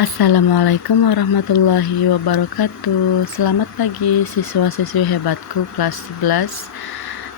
Assalamualaikum warahmatullahi wabarakatuh. Selamat pagi siswa-siswi hebatku kelas 11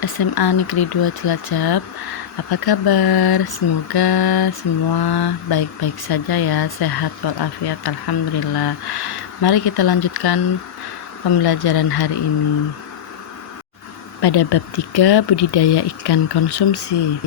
SMA Negeri 2 Cilacap. Apa kabar? Semoga semua baik-baik saja ya, sehat walafiat, alhamdulillah. Mari kita lanjutkan pembelajaran hari ini. Pada bab 3, budidaya ikan konsumsi.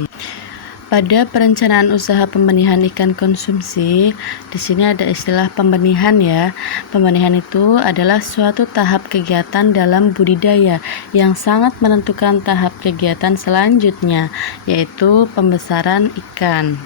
Pada perencanaan usaha pembenihan ikan konsumsi, di sini ada istilah pembenihan ya. Pembenihan itu adalah suatu tahap kegiatan dalam budidaya yang sangat menentukan tahap kegiatan selanjutnya, yaitu pembesaran ikan.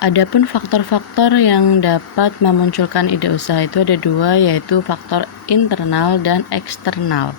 Adapun faktor-faktor yang dapat memunculkan ide usaha itu ada dua, yaitu faktor internal dan eksternal.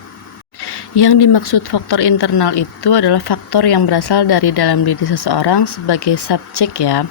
Yang dimaksud faktor internal itu adalah faktor yang berasal dari dalam diri seseorang sebagai subjek ya.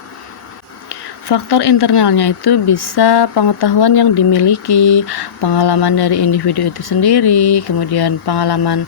Faktor internalnya itu bisa pengetahuan yang dimiliki, pengalaman dari individu itu sendiri, kemudian pengalaman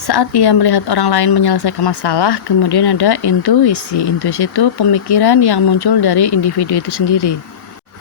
saat ia melihat orang lain menyelesaikan masalah, kemudian ada intuisi. Intuisi itu pemikiran yang muncul dari individu itu sendiri.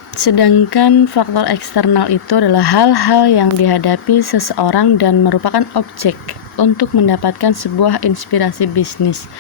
Sedangkan faktor eksternal itu adalah hal-hal yang dihadapi seseorang dan merupakan objek untuk mendapatkan sebuah inspirasi bisnis.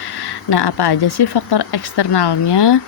Nah, apa aja sih faktor eksternalnya?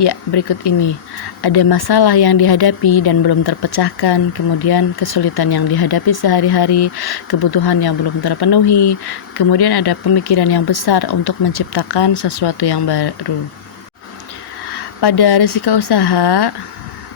Ya, berikut ini. Ada masalah yang dihadapi dan belum terpecahkan, kemudian kesulitan yang dihadapi sehari-hari, kebutuhan yang belum terpenuhi, kemudian ada pemikiran yang besar untuk menciptakan sesuatu yang baru. Pada risiko usaha,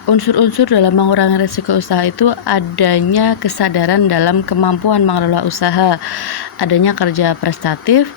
unsur-unsur dalam mengurangi risiko usaha itu adanya kesadaran dalam kemampuan mengelola usaha, adanya kerja prestatif,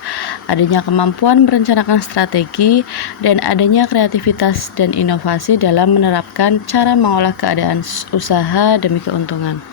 adanya kemampuan merencanakan strategi, dan adanya kreativitas dan inovasi dalam menerapkan cara mengolah keadaan usaha demi keuntungan.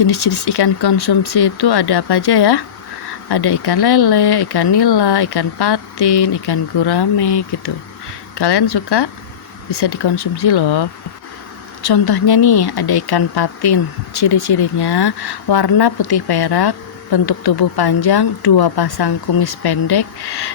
Jenis-jenis ikan konsumsi itu ada apa aja ya? Ada ikan lele, ikan nila, ikan patin, ikan gurame gitu. Kalian suka? Bisa dikonsumsi loh. Contohnya nih, ada ikan patin. Ciri-cirinya warna putih perak, bentuk tubuh panjang, 2 pasang kumis pendek,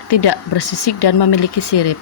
tidak bersisik dan memiliki sirip.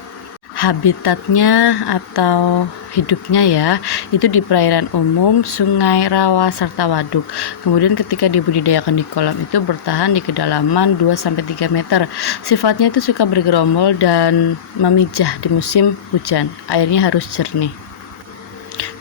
Habitatnya atau hidupnya ya, itu di perairan umum, sungai, rawa, serta waduk. Kemudian ketika dibudidayakan di kolam itu bertahan di kedalaman 2-3 meter. Sifatnya itu suka bergerombol dan memijah di musim hujan. Airnya harus jernih.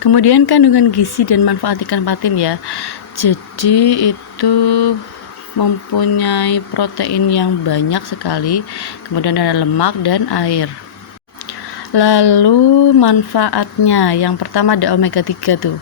Kemudian kandungan gizi dan manfaat ikan patin ya. Jadi itu mempunyai protein yang banyak sekali, kemudian ada lemak dan air. Lalu manfaatnya, yang pertama ada omega 3 tuh.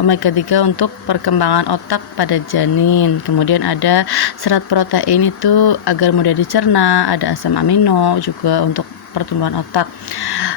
Omega 3 untuk perkembangan otak pada janin. Kemudian ada serat protein itu agar mudah dicerna, ada asam amino juga untuk pertumbuhan otak.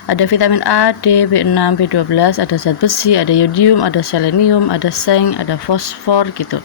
Ada vitamin A, D, B6, B12, ada zat besi, ada yodium, ada selenium, ada seng, ada fosfor gitu.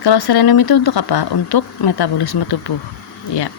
Kalau selenium itu untuk apa? Untuk metabolisme tubuh. Ya.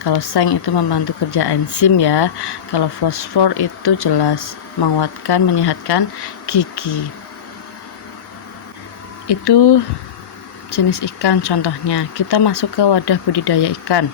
Kalau seng itu membantu kerja enzim ya. Kalau fosfor itu jelas menguatkan, menyehatkan gigi. Itu jenis ikan contohnya. Kita masuk ke wadah budidaya ikan.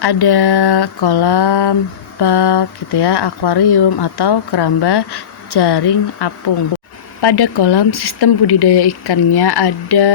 Ada kolam, bak gitu ya, akuarium atau keramba jaring apung. Pada kolam, sistem budidaya ikannya ada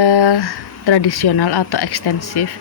tradisional atau ekstensif.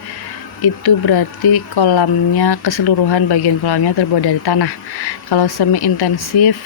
Itu berarti kolamnya, keseluruhan bagian kolamnya terbuat dari tanah. Kalau semi intensif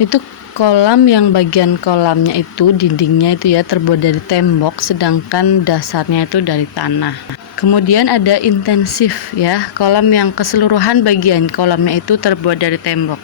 itu kolam yang bagian kolamnya itu dindingnya itu ya terbuat dari tembok, sedangkan dasarnya itu dari tanah. Kemudian ada intensif ya, kolam yang keseluruhan bagian kolamnya itu terbuat dari tembok.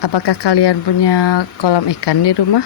Apakah kalian punya kolam ikan di rumah?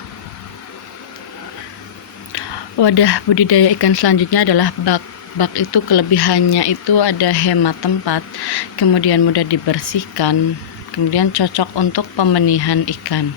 Wadah budidaya ikan selanjutnya adalah bak. Bak itu kelebihannya itu ada hemat tempat, kemudian mudah dibersihkan, kemudian cocok untuk pembenihan ikan.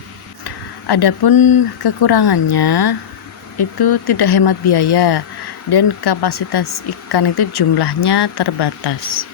Adapun kekurangannya itu tidak hemat biaya dan kapasitas ikan itu jumlahnya terbatas.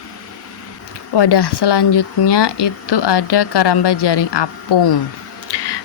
Wadah selanjutnya itu ada keramba jaring apung.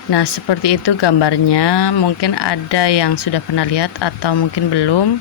Nah, seperti itu gambarnya. Mungkin ada yang sudah pernah lihat atau mungkin belum.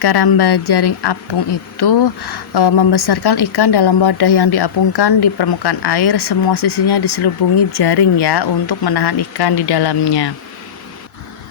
Karamba jaring apung itu membesarkan ikan dalam wadah yang diapungkan di permukaan air. Semua sisinya diselubungi jaring ya, untuk menahan ikan di dalamnya.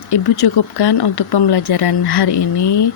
Ibu cukupkan untuk pembelajaran hari ini.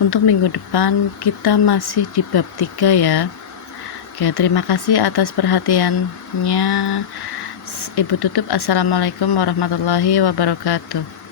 Untuk minggu depan kita masih di bab 3 ya. Oke, terima kasih atas perhatiannya. Ibu tutup. Assalamualaikum warahmatullahi wabarakatuh.